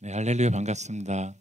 네, 할렐루야 반갑습니다.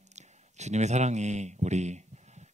주님의 사랑이 우리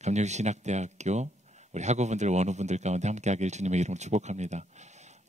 감리교신학대학교 우리 학우분들, 원우분들 가운데 함께하길 주님의 이름으로 축복합니다.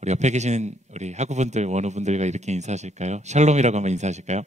우리 옆에 계신 우리 학우분들, 원우분들과 이렇게 인사하실까요? 샬롬이라고 한번 인사하실까요?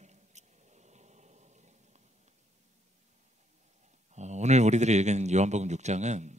오늘 우리들이 읽은 요한복음 6장은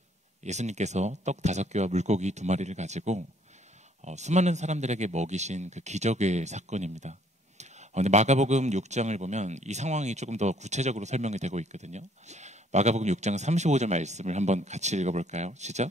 예수님께서 떡 5개와 물고기 2마리를 가지고 수많은 사람들에게 먹이신 그 기적의 사건입니다. 근데 마가복음 6장을 보면 이 상황이 조금 더 구체적으로 설명이 되고 있거든요. 마가복음 6장 35절 말씀을 한번 같이 읽어볼까요? 시작.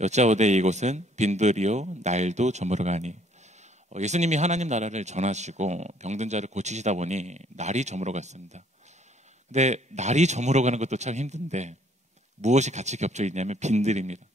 여짜오되 이곳은 빈들이요 나일도 저물어 가니. 예수님이 하나님 나라를 전하시고 병든 자를 고치시다 보니 날이 저물어 갔습니다. 근데 날이 저물어 가는 것도 참 힘든데 무엇이 같이 겹쳐 있냐면 빈들입니다.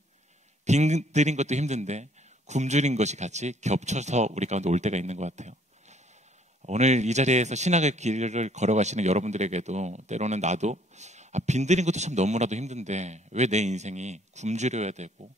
빈들인 것도 힘든데 굶주린 것이 같이 겹쳐서 우리 가운데 올 때가 있는 것 같아요. 오늘 이 자리에서 신학의 길을 걸어가시는 여러분들에게도 때로는 나도 빈들인 것도 참 너무나도 힘든데 왜 내 인생이 굶주려야 되고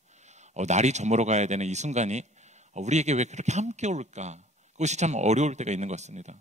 날이 저물어 가야 되는 이 순간이 우리에게 왜 그렇게 함께 올까? 그것이 참 어려울 때가 있는 것 같습니다.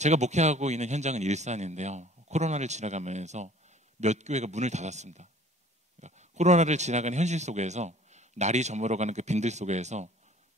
제가 목회하고 있는 현장은 일산인데요. 코로나를 지나가면서 몇 교회가 문을 닫았습니다. 코로나를 지나가는 현실 속에서 날이 저물어가는 그 빈들 속에서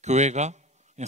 교회가 그냥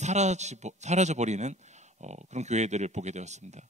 사라져버리는 그런 교회들을 보게 되었습니다.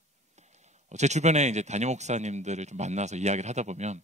제 주변에 이제 담임 목사님들을 좀 만나서 이야기를 하다 보면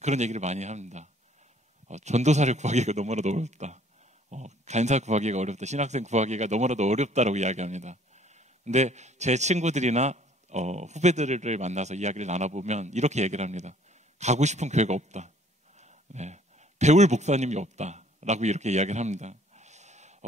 그런 얘기를 많이 합니다. 전도사를 구하기가 너무나도 어렵다. 간사 구하기가 어렵다. 신학생 구하기가 너무나도 어렵다라고 이야기합니다. 근데 제 친구들이나 후배들을 만나서 이야기를 나눠보면 이렇게 얘기를 합니다. 가고 싶은 교회가 없다. 네. 배울 목사님이 없다라고 이렇게 이야기를 합니다.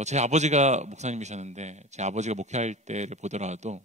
제 아버지가 목사님이셨는데 제 아버지가 목회할 때를 보더라도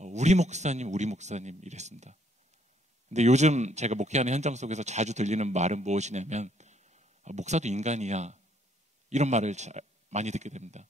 우리 목사님 이랬습니다. 근데 요즘 제가 목회하는 현장 속에서 자주 들리는 말은 무엇이냐면 목사도 인간이야 이런 말을 많이 듣게 됩니다.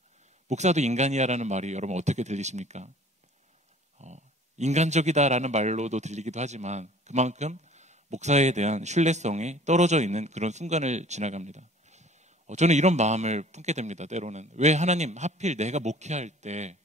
목사도 인간이야라는 말이 여러분 어떻게 들리십니까? 인간적이다라는 말로도 들리기도 하지만 그만큼 목사에 대한 신뢰성이 떨어져 있는 그런 순간을 지나갑니다. 저는 이런 마음을 품게 됩니다. 때로는 왜 하나님 하필 내가 목회할 때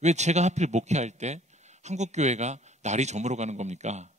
왜 제가 하필 목회할 때 한국교회가 날이 저물어 가는 겁니까?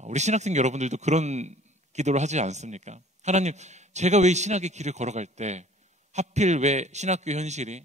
우리 신학생 여러분들도 그런 기도를 하지 않습니까? 하나님 제가 왜 신학의 길을 걸어갈 때 하필 왜 신학교의 현실이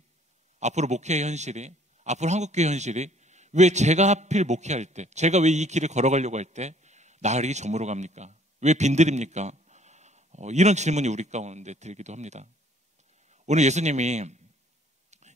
앞으로 목회의 현실이 앞으로 한국교회 현실이 왜 제가 하필 목회할 때 제가 왜 이 길을 걸어가려고 할 때 날이 저물어 갑니까? 왜 빈들입니까? 이런 질문이 우리 가운데 들기도 합니다. 오늘 예수님이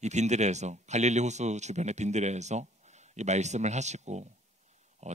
이 빈들에서 갈릴리 호수 주변의 빈들에서 이 말씀을 하시고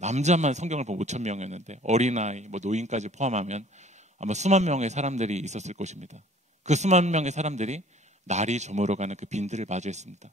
남자만 성경을 보면 5,000명이었는데 어린아이, 노인까지 포함하면 아마 수만 명의 사람들이 있었을 것입니다. 그 수만 명의 사람들이 날이 저물어가는 그 빈들을 마주했습니다.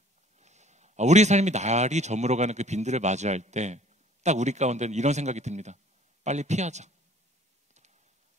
우리 삶이 날이 저물어가는 그 빈들을 마주할 때 딱 우리 가운데는 이런 생각이 듭니다. 빨리 피하자.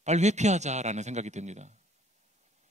빨리 회피하자라는 생각이 듭니다.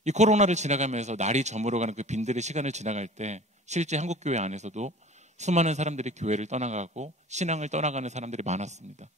이 코로나를 지나가면서 날이 저물어가는 그 빈들의 시간을 지나갈 때 실제 한국교회 안에서도 수많은 사람들이 교회를 떠나가고 신앙을 떠나가는 사람들이 많았습니다.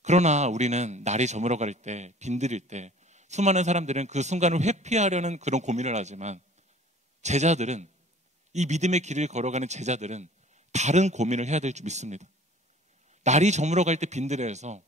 그러나 우리는 날이 저물어갈 때, 빈들일 때 수많은 사람들은 그 순간을 회피하려는 그런 고민을 하지만 제자들은 이 믿음의 길을 걸어가는 제자들은 다른 고민을 해야 될 줄 믿습니다. 날이 저물어갈 때 빈들에서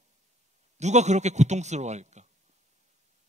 누가 그렇게 고통스러워할까?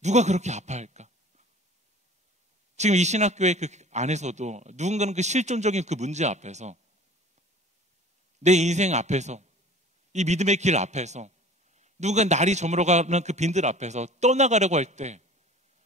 누가 그렇게 아파할까? 지금 이 신학교의 그 안에서도 누군가는 그 실존적인 그 문제 앞에서 내 인생 앞에서 이 믿음의 길 앞에서 누가 날이 저물어가는 그 빈들 앞에서 떠나가려고 할 때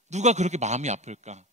누가 그렇게 마음이 아플까?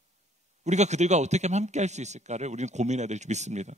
우리가 그들과 어떻게 하면 함께 할 수 있을까를 우리는 고민해야 될 줄 믿습니다.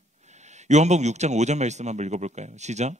요한복음 6장 5절 말씀 한번 읽어볼까요? 시작.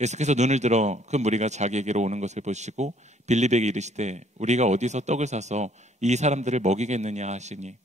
예수께서 눈을 들어 그 무리가 자기에게로 오는 것을 보시고 빌립에게 이르시되 우리가 어디서 떡을 사서 이 사람들을 먹이겠느냐 하시니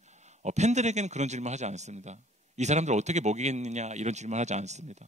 팬들에게는 그런 질문 하지 않습니다. 이 사람들 어떻게 먹이겠느냐 이런 질문 하지 않습니다.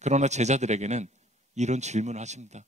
그러나 제자들에게는 이런 질문을 하십니다.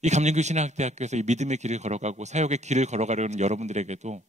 이 감리교신학대학교에서 이 믿음의 길을 걸어가고 사역의 길을 걸어가려는 여러분들에게도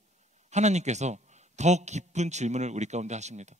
하나님께서 더 깊은 질문을 우리 가운데 하십니다.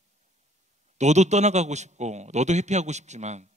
너도 떠나가고 싶고 너도 회피하고 싶지만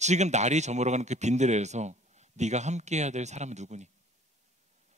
지금 날이 저물어가는 그 빈들에서 네가 함께해야 될 사람은 누구니?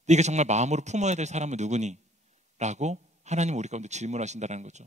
네가 정말 마음으로 품어야 될 사람은 누구니? 라고 하나님 우리 가운데 질문하신다는 거죠.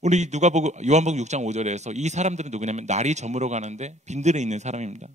우리 요한복음 6장 5절에서 이 사람들은 누구냐면 날이 저물어 가는데 빈들에 있는 사람입니다.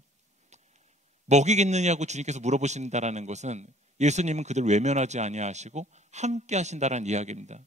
먹이겠느냐고 주님께서 물어보신다라는 것은 예수님은 그들 외면하지 아니하시고 함께 하신다라는 이야기입니다.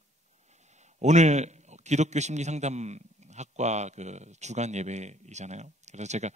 오늘 기독교 심리상담학과 그 주간 예배이잖아요. 그래서 제가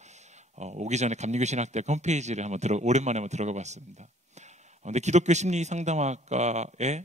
오기 전에 감리교 신학대 홈페이지를 오랜만에 한번 들어가 봤습니다. 근데 기독교 심리상담학과의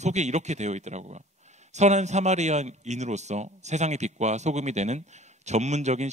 속에 이렇게 되어 있더라고요. 선한 사마리아인으로서 세상의 빛과 소금이 되는 전문적인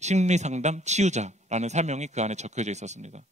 심리상담 치유자라는 사명이 그 안에 적혀져 있었습니다.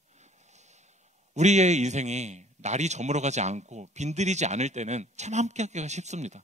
우리의 인생이 날이 저물어가지 않고 빈들이지 않을 때는 참 함께하기가 쉽습니다.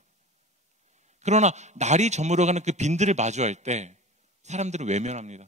그러나 날이 저물어가는 그 빈들을 마주할 때 사람들은 외면합니다.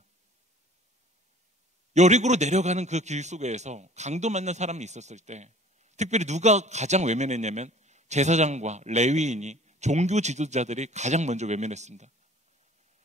여리고로 내려가는 그 길 속에서 강도 만난 사람이 있었을 때 특별히 누가 가장 외면했냐면 제사장과 레위인이 종교 지도자들이 가장 먼저 외면했습니다.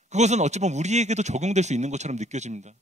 그것은 어찌 보면 우리에게도 적용될 수 있는 것처럼 느껴집니다.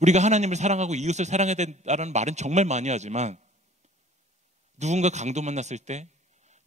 우리가 하나님을 사랑하고 이웃을 사랑해야 된다는 말은 정말 많이 하지만 누군가 강도 만났을 때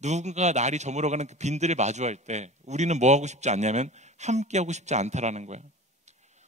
누군가 날이 저물어가는 그 빈들을 마주할 때 우리는 뭐 하고 싶지 않냐면 함께하고 싶지 않다라는 거예요.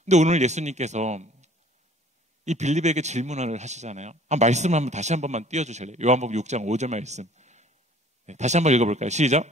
근데 오늘 예수님께서 이 빌립에게 질문을 하시잖아요. 말씀을 다시 한 번만 띄워주실래요? 요한복음 6장 5절 말씀. 네, 다시 한번 읽어볼까요? 시작.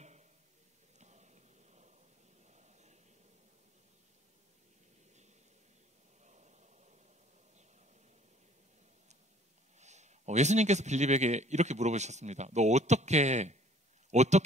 예수님께서 빌립에게 이렇게 물어보셨습니다. 너 어떻게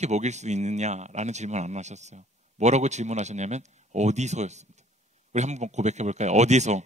먹일 수 있느냐라는 질문 안 하셨어요. 뭐라고 질문하셨냐면 어디서였습니다. 우리 한번 고백해볼까요? 어디서?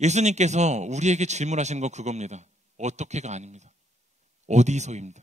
예수님께서 우리에게 질문하시는 건 그겁니다. 어떻게가 아닙니다. 어디서입니다.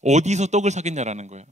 어디서 떡을 사겠냐라는 거예요.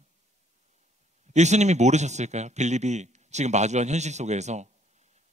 예수님이 모르셨을까요? 빌립이 지금 마주한 현실 속에서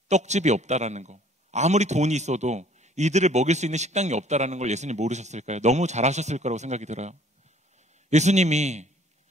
떡집이 없다라는 거. 아무리 돈이 있어도 이들을 먹일 수 있는 식당이 없다라는 걸 예수님 모르셨을까요? 너무 잘하셨을 거라고 생각이 들어요. 예수님이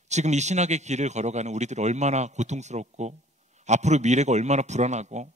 지금 이 신학의 길을 걸어가는 우리들 얼마나 고통스럽고 앞으로 미래가 얼마나 불안하고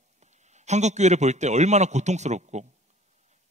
한국교회를 볼 때 얼마나 고통스럽고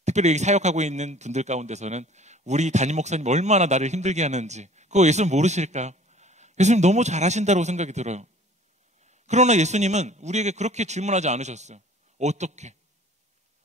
특별히 여기 사역하고 있는 분들 가운데서는 우리 담임 목사님 얼마나 나를 힘들게 하는지 그거 예수님 모르실까요? 예수님 너무 잘하신다고 생각이 들어요. 그러나 예수님은 우리에게 그렇게 질문하지 않으셨어요. 어떻게?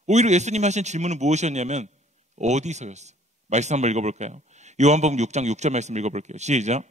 오히려 예수님이 하신 질문은 무엇이었냐면 어디서였어요? 말씀 한번 읽어볼까요? 요한복음 6장 6절 말씀 읽어볼게요. 시작.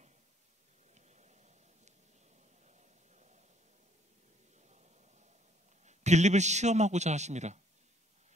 빌립을 시험하고자 하십니다.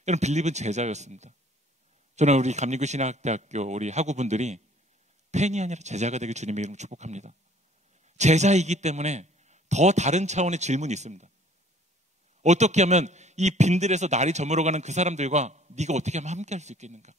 여러분 빌립은 제자였습니다. 저는 우리 감리교 신학대학교 우리 학우분들이 팬이 아니라 제자가 되길 주님의 이름으로 축복합니다. 제자이기 때문에 더 다른 차원의 질문이 있습니다. 어떻게 하면 이 빈들에서 날이 저물어가는 그 사람들과 네가 어떻게 하면 함께 할 수 있겠는가?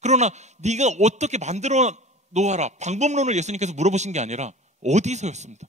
그러나 네가 어떻게 만들어 놓아라. 방법론을 예수님께서 물어보신 게 아니라 어디서였습니다.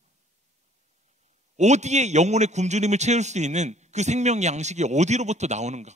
어디에 영혼의 굶주림을 채울 수 있는 그 생명 양식이 어디로부터 나오는가?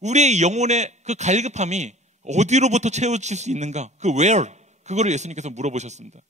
우리의 영혼의 그 갈급함이 어디로부터 채워질 수 있는가? 그 where, 그거를 예수님께서 물어보셨습니다.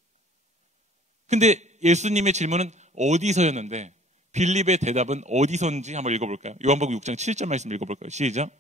근데 예수님의 질문은 어디서였는데 빌립의 대답은 어디선지 한번 읽어볼까요? 요한복음 6장 7절 말씀 읽어볼까요? 시작.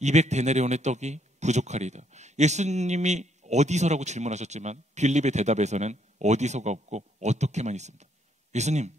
200데나리온의 떡이 부족하리다. 예수님이 어디서라고 질문하셨지만 빌립의 대답에서는 어디서가 없고 어떻게만 있습니다. 예수님,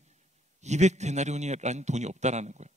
200데나리온이라는 돈이 없다라는 거예요.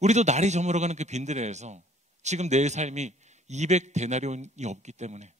우리도 날이 저물어가는 그 빈들에서 지금 내 삶이 200데나리온이 없기 때문에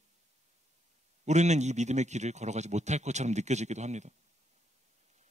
우리는 이 믿음의 길을 걸어가지 못할 것처럼 느껴지기도 합니다.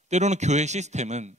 때로는 교회 시스템은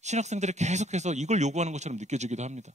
신학생들이 계속해서 이걸 요구하는 것처럼 느껴지기도 합니다.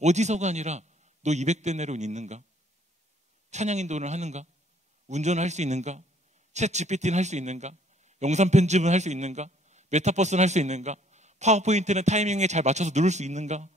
어디서가 아니라 너 200데나리온 있는가? 찬양 인도를 하는가? 운전을 할 수 있는가? 챗 GPT는 할 수 있는가? 영상 편집은 할 수 있는가? 메타버스는 할 수 있는가? 파워포인트는 타이밍에 잘 맞춰서 누를 수 있는가?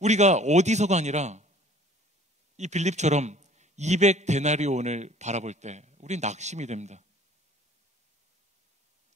우리가 어디서가 아니라 이 빌립처럼 200데나리온을 바라볼 때 우린 낙심이 됩니다.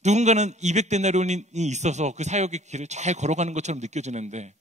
누군가는 200데나리온이 있어서 그 사역의 길을 잘 걸어가는 것처럼 느껴지는데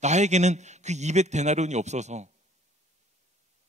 나에게는 그 200데나리온이 없어서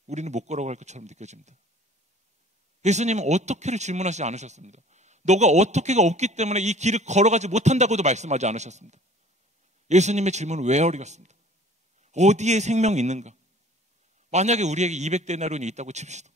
우리는 못 걸어갈 것처럼 느껴집니다. 예수님은 어떻게를 질문하지 않으셨습니다. 너가 어떻게가 없기 때문에 이 길을 걸어가지 못한다고도 말씀하지 않으셨습니다. 예수님의 질문은 where이었습니다. 어디에 생명이 있는가? 만약에 우리에게 200데나리온이 있다고 칩시다.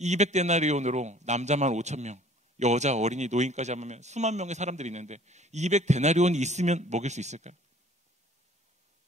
200데나리온으로 남자만 5,000명, 여자, 어린이, 노인까지 하면 수만 명의 사람들이 있는데 200데나리온이 있으면 먹일 수 있을까요?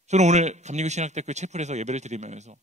저는 오늘 감리교 신학대학교 채플에서 예배를 드리면서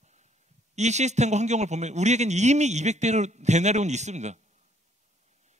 이 시스템과 환경을 보면 우리에겐 이미 200데나리온이 있습니다.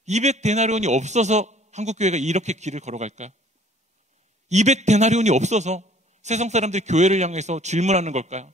200데나리온이 없어서 한국교회가 이렇게 길을 걸어갈까요? 200데나리온이 없어서 세상 사람들이 교회를 향해서 질문하는 걸까요?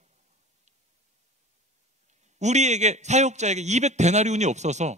우리에게 사역자에게 200데나리온이 없어서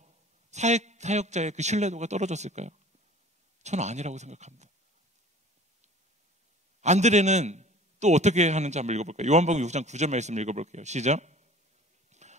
사역자의 그 신뢰도가 떨어졌을까요? 저는 아니라고 생각합니다. 안드레는 또 어떻게 하는지 한번 읽어볼까요? 요한복음 6장 9절 말씀 읽어볼게요. 시작.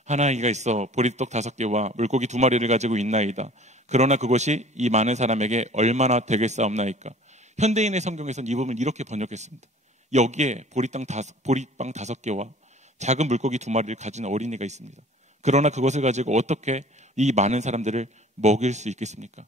한 아이가 있어 보리떡 5개와 물고기 2마리를 가지고 있나이다. 그러나 그것이 이 많은 사람에게 얼마나 되겠사옵나이까. 현대인의 성경에서는 이 부분을 이렇게 번역했습니다. 여기에 보리빵 5개와 작은 물고기 2마리를 가진 어린이가 있습니다. 그러나 그것을 가지고 어떻게 이 많은 사람들을 먹일 수 있겠습니까?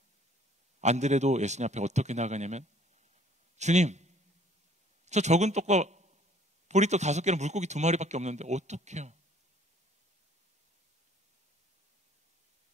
안드레도 예수님 앞에 어떻게 나아가냐면, 주님, 저 적은 떡과 보리떡 5개랑 물고기 2마리밖에 없는데 어떡해요?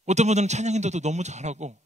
어떤 분들은 찬양인도도 너무 잘하고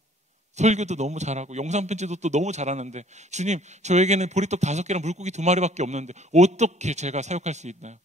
설교도 너무 잘하고 영상 편지도 또 너무 잘하는데, 주님, 저에게는 보리떡 5개랑 물고기 2마리밖에 없는데 어떻게 제가 사역할 수 있나요?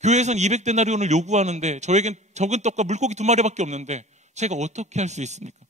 교회에선 200데나리온을 요구하는데 저에겐 적은 떡과 물고기 2마리밖에 없는데 제가 어떻게 할 수 있습니까?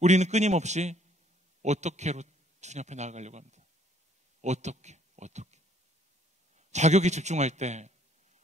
우리는 끊임없이 어떻게로 주님 앞에 나아가려고 합니다. 어떻게. 자격에 집중할 때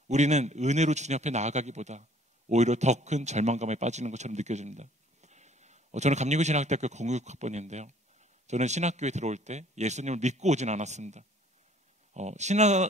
우리는 은혜로 주님 앞에 나아가기보다 오히려 더 큰 절망감에 빠지는 것처럼 느껴집니다. 저는 감리교 신학대학교 06학번인데요. 저는 신학교에 들어올 때 예수님을 믿고 오진 않았습니다.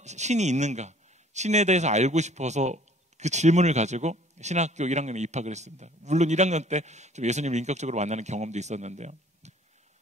신이 있는가? 신에 대해서 알고 싶어서 그 질문을 가지고 신학교 1학년에 입학을 했습니다. 물론 1학년 때 좀 예수님을 인격적으로 만나는 경험도 있었는데요.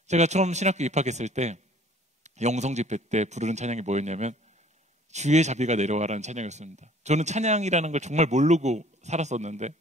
제가 처음 신학교 입학했을 때 영성 집회 때 부르는 찬양이 뭐였냐면 주의 자비가 내려와라는 찬양이었습니다. 저는 찬양이라는 걸 정말 모르고 살았었는데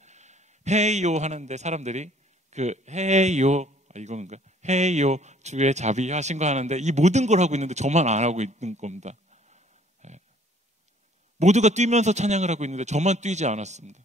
헤이요 하는데 사람들이 그 헤이요 이건가? 헤이요 주의 자비 하신 거 하는데 이 모든 걸 하고 있는데 저만 안 하고 있는 겁니다. 모두가 뛰면서 찬양을 하고 있는데 저만 뛰지 않았습니다.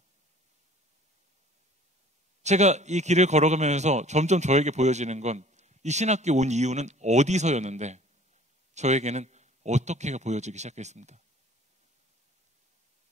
제가 이 길을 걸어가면서 점점 저에게 보여지는 건 이 신학교 온 이유는 어디서였는데 저에게는 어떻게가 보여지기 시작했습니다.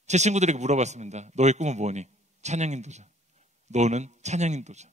제 친구들에게 물어봤습니다. 너의 꿈은 뭐니? 찬양인도자. 너는 찬양인도자.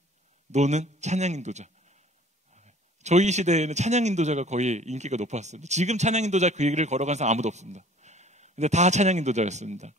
너는 찬양인도자. 저희 시대에는 찬양인도자가 거의 인기가 높았습니다. 지금 찬양인도자 그 길을 걸어간 사람 아무도 없습니다. 근데 다 찬양인도자였습니다.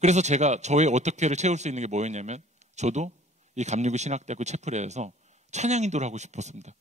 그래서 제가 저의 어떻게를 채울 수 있는 게 뭐였냐면 저도 이 감리교 신학대학교 채플에서 찬양인도를 하고 싶었습니다.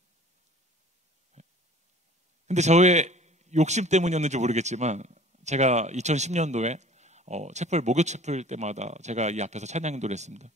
근데 저의 욕심 때문이었는지 모르겠지만 제가 2010년도에 채플 목요 채플 때마다 제가 이 앞에서 찬양인도를 했습니다.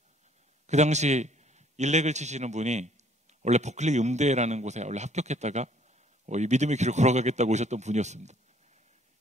그 당시 일렉을 치시는 분이 원래 버클리 음대라는 곳에 원래 합격했다가 이 믿음의 길을 걸어가겠다고 오셨던 분이었습니다.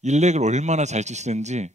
일렉을 얼마나 잘 치시는지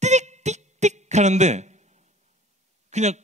띡띡띡 하는데 그냥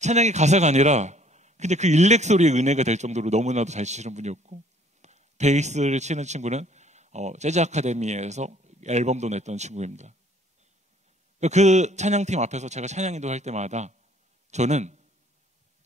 찬양의 가사가 아니라 그냥 그 일렉 소리의 은혜가 될 정도로 너무나도 잘 치시는 분이었고, 베이스를 치는 친구는 재즈 아카데미에서 앨범도 냈던 친구입니다. 그 찬양팀 앞에서 제가 찬양인도 할 때마다 저는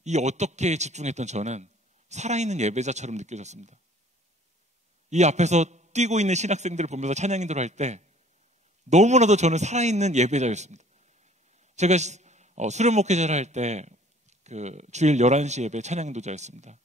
이 어떻게 집중했던 저는 살아있는 예배자처럼 느껴졌습니다. 이 앞에서 뛰고 있는 신학생들을 보면서 찬양인도를 할 때 너무나도 저는 살아있는 예배자였습니다. 제가 수련 목회자를 할 때 그 주일 11시 예배 찬양인도자였습니다.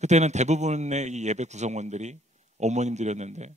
그때는 대부분의 이 예배 구성원들이 어머님들이었는데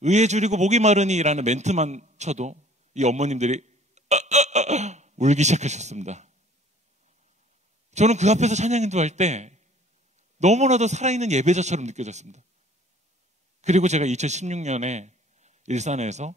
의에 줄이고 목이 마르니라는 멘트만 쳐도 이 어머님들이 울기 시작하셨습니다. 저는 그 앞에서 찬양인도 할 때 너무나도 살아있는 예배자처럼 느껴졌습니다. 그리고 제가 2016년에 일산에서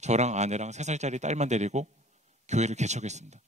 저랑 아내랑 3살짜리 딸만 데리고 교회를 개척했습니다.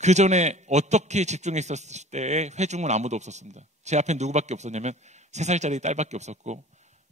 그 전에 어떻게 집중했었을 때의 회중은 아무도 없었습니다. 제 앞엔 누구밖에 없었냐면 3살짜리 딸밖에 없었고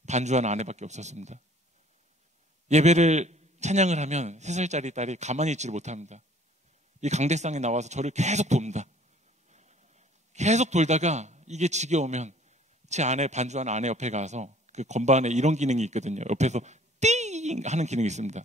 반주하는 아내밖에 없었습니다. 예배를 찬양을 하면 3살짜리 딸이 가만히 있지를 못합니다. 이 강대상에 나와서 저를 계속 돕니다. 계속 돌다가 이게 지겨우면 제 아내, 반주하는 아내 옆에 가서 그 건반에 이런 기능이 있거든요. 옆에서 띵! 하는 기능이 있습니다.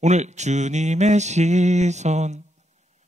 오늘 주님의 시선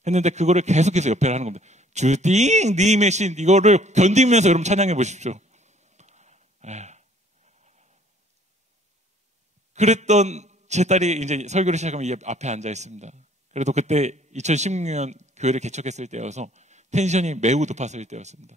했는데 그거를 계속해서 옆에 하는 겁니다. 주띵! 님의 신, 이거를 견디면서 여러분 찬양해 보십시오. 그랬던 제 딸이 이제 설교를 시작하면 이 앞에 앉아 있습니다. 그래도 그때 2016년 교회를 개척했을 때여서 텐션이 매우 높았을 때였습니다.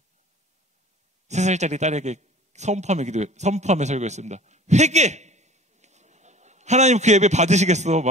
3살짜리 딸에게 선포함에 설교했습니다. 회개! 하나님 그 예배 받으시겠어?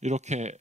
이렇게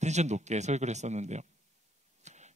텐션 높게 설교를 했었는데요.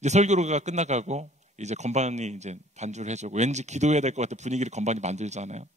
이제 설교가 끝나가고 이제 건반이 이제 반주를 해주고 왠지 기도해야 될 것 같은 분위기를 건반이 만들잖아요.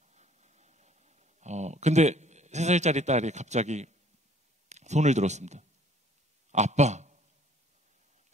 근데 3살짜리 딸이 갑자기 손을 들었습니다. 아빠,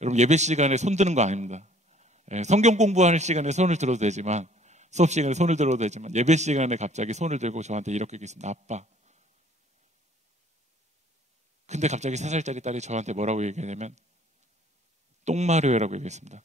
여러분 예배 시간에 손 드는 거 아닙니다. 성경 공부하는 시간에 손을 들어도 되지만, 수업 시간에 손을 들어도 되지만, 예배 시간에 갑자기 손을 들고 저한테 이렇게 얘기했습니다. 아빠. 근데 갑자기 3살짜리 딸이 저한테 뭐라고 얘기하냐면, 똥 마려요라고 얘기했습니다.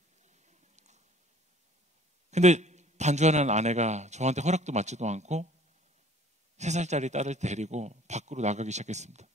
근데 반주하는 아내가 저한테 허락도 맞지도 않고 3살짜리 딸을 데리고 밖으로 나가기 시작했습니다.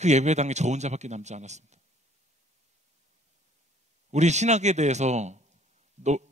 그 예배당에 저 혼자밖에 남지 않았습니다. 우리 신학에 대해서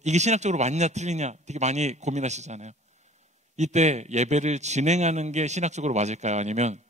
이게 신학적으로 맞냐 틀리냐 되게 많이 고민하시잖아요. 이때 예배를 진행하는 게 신학적으로 맞을까요? 아니면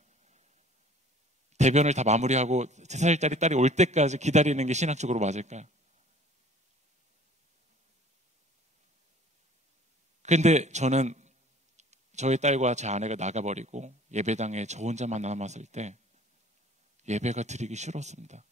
대변을 다 마무리하고 3살짜리 딸이 올 때까지 기다리는 게 신학적으로 맞을까요? 근데 저는 저희 딸과 제 아내가 나가버리고 예배당에 저 혼자만 남았을 때 예배가 드리기 싫었습니다.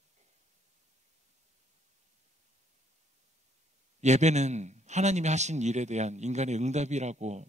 예배는 하나님이 하신 일에 대한 인간의 응답이라고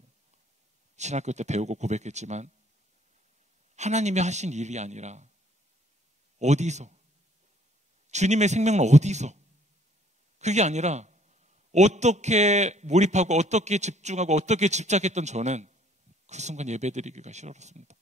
신학교 때 배우고 고백했지만 하나님이 하신 일이 아니라 어디서? 주님의 생명은 어디서? 그게 아니라 어떻게 몰입하고 어떻게 집중하고 어떻게 집착했던 저는 그 순간 예배드리기가 싫었습니다.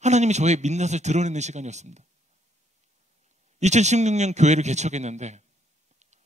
하나님이 저의 민낯을 드러내는 시간이었습니다. 2016년 교회를 개척했는데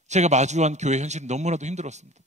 제가 마주한 교회 현실은 너무나도 힘들었습니다.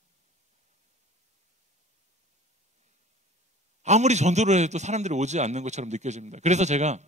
아무리 전도를 해도 사람들이 오지 않는 것처럼 느껴집니다. 그래서 제가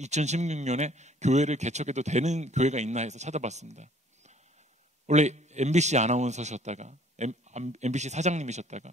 2016년에 교회를 개척해도 되는 교회가 있나 해서 찾아봤습니다. 원래 MBC 아나운서셨다가 MBC 사장님이셨다가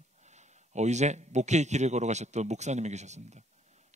이제 목회의 길을 걸어가셨던 목사님이 계셨습니다.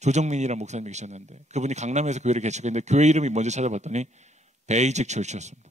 조정민이라는 목사님이 계셨는데 그분이 강남에서 교회를 개척했는데 교회 이름이 먼저 찾아봤더니 베이직 철치였습니다.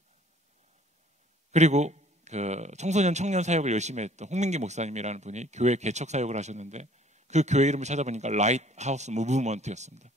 그리고 그 청소년 청년 사역을 열심히 했던 홍민기 목사님이라는 분이 교회 개척 사역을 하셨는데 그 교회 이름을 찾아보니까 라이트하우스 무브먼트였습니다.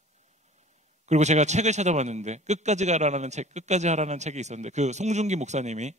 그리고 제가 책을 찾아봤는데 끝까지 하라는 책이 있었는데 그 송중기 목사님이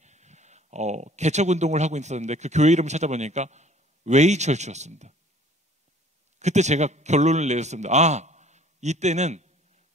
개척 운동을 하고 있었는데 그 교회 이름을 찾아보니까 웨이철치였습니다. 그때 제가 결론을 내렸습니다. 이때는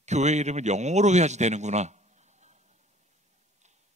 교회 이름을 영어로 해야지 되는구나.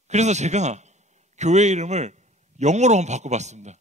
그래서 제가 교회 이름을 영어로 한번 바꿔봤습니다.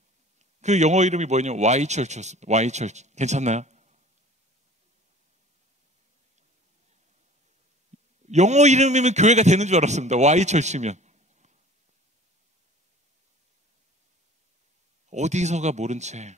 그 영어 이름이 뭐냐면 Y철치였습니다. Y철치. 괜찮나요? 영어 이름이면 교회가 되는 줄 알았습니다. Y철치면. 어디서가 모른 채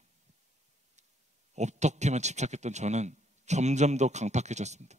어떻게만 집착했던 저는 점점 더 강팍해졌습니다.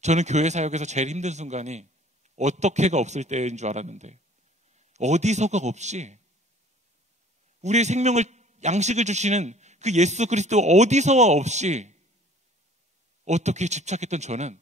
저는 교회 사역에서 제일 힘든 순간이 어떻게가 없을 때인 줄 알았는데 어디서가 없이 우리의 생명을 양식을 주시는 그 예수 그리스도 어디서와 없이 어떻게 집착했던 저는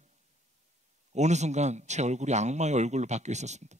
어느 순간 제 얼굴이 악마의 얼굴로 바뀌어 있었습니다.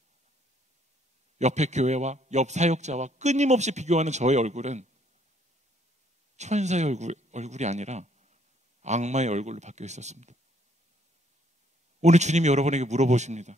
옆에 교회와 옆 사역자와 끊임없이 비교하는 저의 얼굴은 천사의 얼굴이 아니라 악마의 얼굴로 바뀌어 있었습니다. 오늘 주님이 여러분에게 물어보십니다.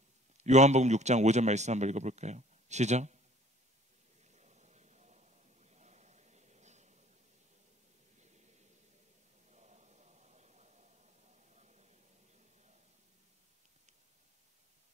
요한복음 6장 5절 말씀 한번 읽어볼까요? 시작.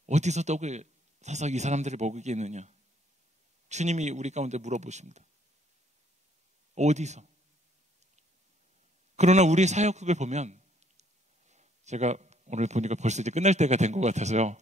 어디서 떡을 사서 이 사람들을 먹이겠느냐? 주님이 우리 가운데 물어보십니다. 어디서? 그러나 우리 사역극을 보면 제가 오늘 보니까 벌써 이제 끝날 때가 된 것 같아서요.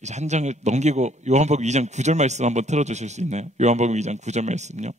이제 한 장을 넘기고 요한복음 2장 9절 말씀 한번 틀어주실 수 있나요? 요한복음 2장 9절 말씀요.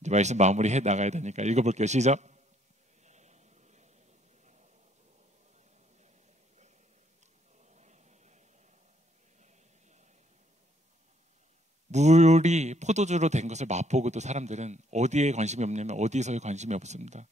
이제 말씀 마무리해 나가야 되니까 읽어볼게요. 시작. 물이 포도주로 된 것을 맛보고도 사람들은 어디에 관심이 없냐면 어디서에 관심이 없습니다.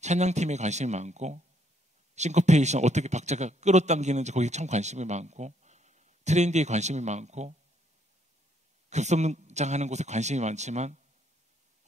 찬양팀에 관심이 많고, 싱코페이션 어떻게 박자가 끌어당기는지 거기에 참 관심이 많고, 트렌디에 관심이 많고, 급성장하는 곳에 관심이 많지만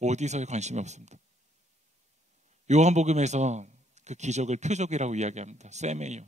어디서에 관심이 없습니다. 요한복음에서 그 기적을 표적이라고 이야기합니다. 세메요.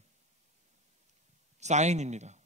사인입니다.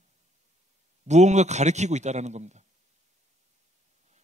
무언가 가리키고 있다는 겁니다.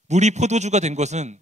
물이 포도주가 된 것은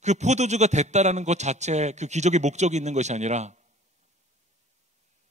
그 포도주가 됐다라는 것 자체에 그 기적의 목적이 있는 것이 아니라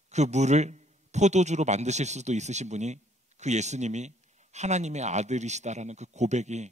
그 물을 포도주로 만드실 수도 있으신 분이 그 예수님이 하나님의 아들이시다라는 그 고백이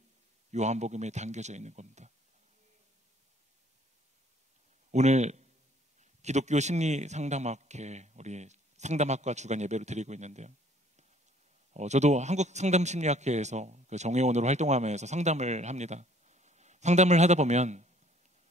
요한복음에 담겨져 있는 겁니다. 오늘 기독교 심리 상담학회 우리 상담학과 주간 예배를 드리고 있는데요. 저도 한국 상담심리학회에서 그 정회원으로 활동하면서 상담을 합니다. 상담을 하다 보면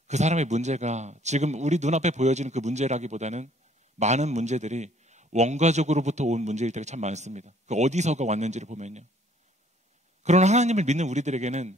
그 사람의 문제가 지금 우리 눈앞에 보여지는 그 문제라기보다는 많은 문제들이 원가적으로부터 온 문제일 때가 참 많습니다. 그 어디서가 왔는지를 보면요. 그러나 하나님을 믿는 우리들에게는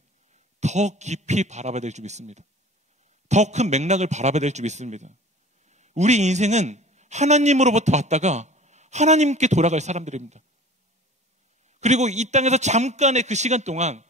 더 깊이 바라봐야 될 줄 믿습니다. 더 큰 맥락을 바라봐야 될 줄 믿습니다. 우리 인생은 하나님으로부터 왔다가 하나님께 돌아갈 사람들입니다. 그리고 이 땅에서 잠깐의 그 시간 동안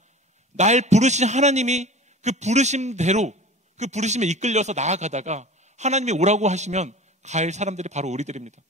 날 부르신 하나님이 그 부르심대로 그 부르심에 이끌려서 나아가다가 하나님이 오라고 하시면 갈 사람들이 바로 우리들입니다.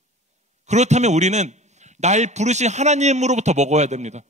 그렇다면 우리는 날 부르신 하나님으로부터 먹어야 됩니다.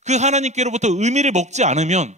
그 하나님께로부터 의미를 먹지 않으면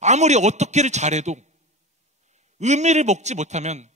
아무리 어떻게를 잘해도 의미를 먹지 못하면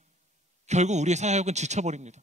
결국 우리의 사역은 지쳐버립니다.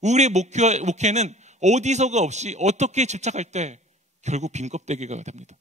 우리의 목회는 어디서가 없이 어떻게 집착할 때 결국 빈껍데기가 됩니다.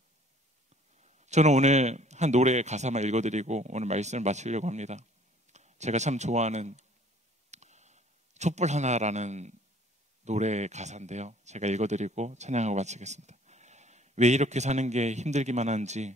저는 오늘 한 노래의 가사만 읽어드리고 오늘 말씀을 마치려고 합니다. 제가 참 좋아하는 촛불 하나라는 노래의 가사인데요. 제가 읽어드리고 찬양하고 마치겠습니다. 왜 이렇게 사는 게 힘들기만 한지,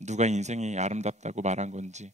누가 인생이 아름답다고 말한 건지,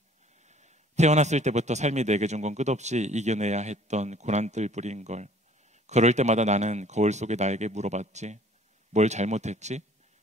태어났을 때부터 삶이 내게 준 건 끝없이 이겨내야 했던 고난들 뿌린 걸, 그럴 때마다 나는 거울 속에 나에게 물어봤지. 뭘 잘못했지?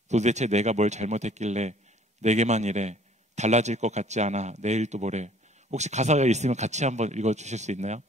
도대체 내가 뭘 잘못했길래 내게만 이래? 달라질 것 같지 않아. 내일 또 뭐래? 혹시 가사가 있으면 같이 한번 읽어주실 수 있나요?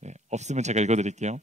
네, 없으면 제가 읽어드릴게요.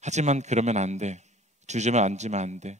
하지만 그러면 안 돼. 주저면 앉으면 안 돼.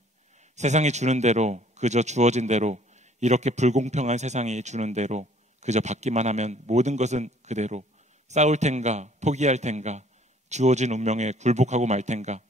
세상이 주는 대로, 그저 주어진 대로, 이렇게 불공평한 세상이 주는 대로 그저 받기만 하면 모든 것은 그대로. 싸울 텐가, 포기할 텐가, 주어진 운명에 굴복하고 말 텐가.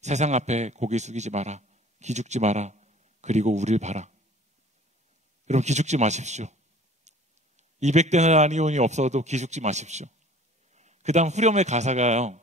세상 앞에 고개 숙이지 마라. 기죽지 마라. 그리고 우릴 봐라. 여러분, 기죽지 마십시오. 200데나리온이 없어도 기죽지 마십시오. 그 다음 후렴의 가사가요,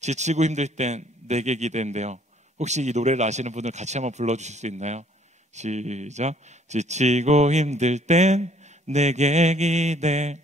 지치고 힘들 땐 내게 기대인데요. 혹시 이 노래를 아시는 분들 같이 한번 불러주실 수 있나요? 시작. 지치고 힘들 땐 내게 기대.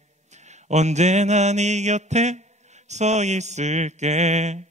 언제나 네 곁에 서 있을게.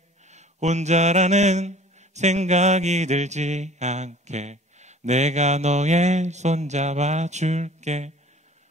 혼자라는 생각이 들지 않게 내가 너의 손 잡아줄게.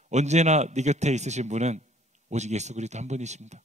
언제나 네 곁에 있으신 분은 오직 예수 그리스도 한 분이십니다.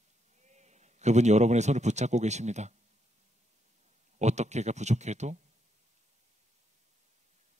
그분이 여러분의 손을 붙잡고 계십니다. 어떻게가 부족해도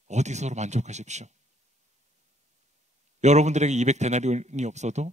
어디서로 만족하십시오. 여러분들에게 200데나리온이 없어도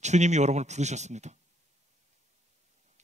주님이 여러분을 부르셨습니다.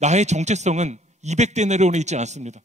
나의 정체성은 200데나리온에 있지 않습니다.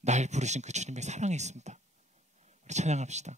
날 부르신 그 주님의 사랑에 있습니다. 우리 찬양합시다.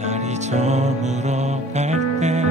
날이 저물어 갈 때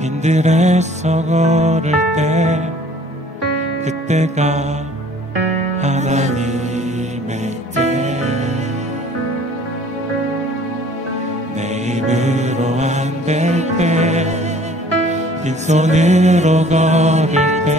빈들에서 걸을 때 그때가 하나님의 때. 내 힘으로 안 될 때 빈손으로 걸을 때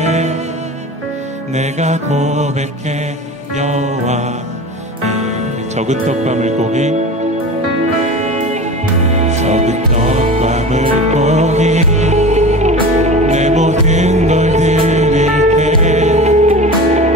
내가 고백해 여호와. 적은 떡과 물고기, 적은 떡과 물고기, 내 모든 걸 드릴 때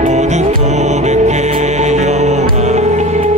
모두 고백해 여호와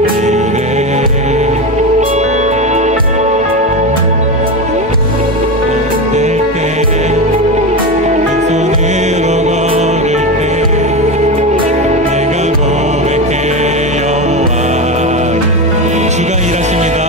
이래. 될 때 빈손으로 걸을 때 내가 고백해 여호와. 주가 일하십니다.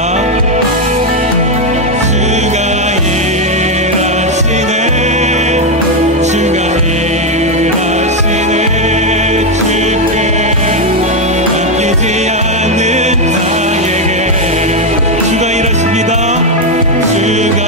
주가 일하시네. 주가 일하시네. 주께 맡기지 않는 자에게 주가 일하십니다. 주가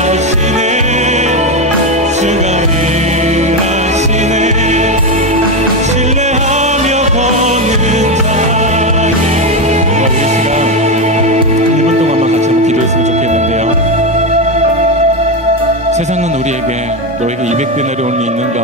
일하시네. 주가 일하시네. 신뢰하며 걷는 자에게. 우리 시간 1분 동안만 같이 한번 기도했으면 좋겠는데요. 세상은 우리에게 너에게 200데나리온이 있는가,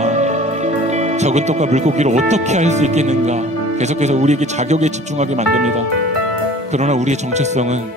적은 떡과 물고기를 어떻게 할 수 있겠는가 계속해서 우리에게 자격에 집중하게 만듭니다. 그러나 우리의 정체성은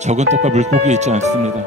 적은 떡과 물고기에 있지 않습니다.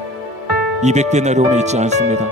200데나리온에 있지 않습니다.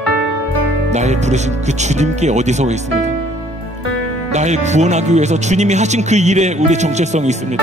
나의 부르신 그 주님께 어디서 있습니다. 나를 구원하기 위해서 주님이 하신 그 일에 우리의 정체성이 있습니다.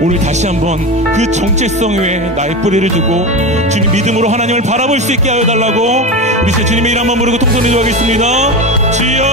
오늘 다시 한번 그 정체성 위에 나의 뿌리를 두고 주님 믿음으로 하나님을 바라볼 수 있게 하여 달라고 우리 제 주님의 이름 한번 부르고 통성을 기도하겠습니다. 주여.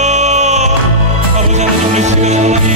아버지 하나님, 우리 시간 하나님,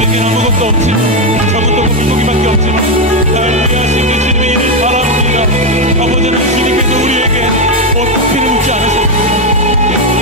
내게는 아무것도 없지만 적은 떡과 물고기밖에 없지만 나를 위하신 그 주님의 일을 바라봅니다. 아버지는 주님께서 우리에게 어떻게 묻지 않으셨습니다.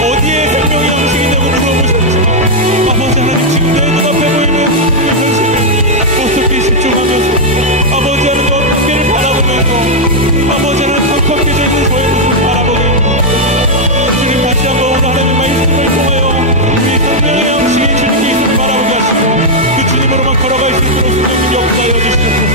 어디에 생명의 양식이 있냐고 물어보셨지만 아버지 하나님, 지금 내 눈앞에 보이는 이 현실을 어떻게 집중하면서 아버지 하나님 어떻게를 바라보면서 아버지 하나님 깜빡해져 있는 저의 모습을 바라보는 주님, 다시 한번 오늘 하나님의 말씀을 통하여 우리 생명의 양식이 주님께 있음을 바라보게 하시고 그 주님으로만 걸어갈 수 있도록 성령님 역사하여 주시옵소서.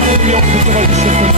하나님 역사하여 주시옵소서.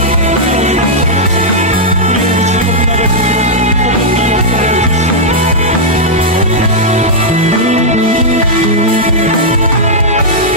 우리가 그 주님으로 나갈 수 있도록 성령님 역사하여 주시옵소서.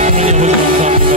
하나님 아버지 감사합니다.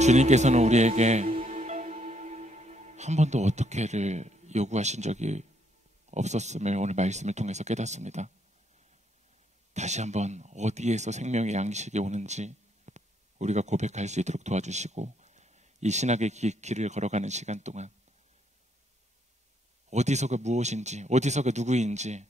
주님께서는 우리에게 한 번도 어떻게를 요구하신 적이 없었음을 오늘 말씀을 통해서 깨닫습니다. 다시 한번 어디에서 생명의 양식이 오는지 우리가 고백할 수 있도록 도와주시고 이 신학의 길을 걸어가는 시간 동안 어디서가 무엇인지, 어디서가 누구인지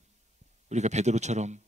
우리가 베드로처럼,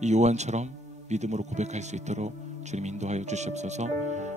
이 요한처럼 믿음으로 고백할 수 있도록 주님 인도하여 주시옵소서.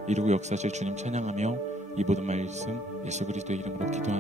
이루고 역사하실 주님 찬양하며 이 모든 말씀 예수 그리스도의 이름으로 기도합니다.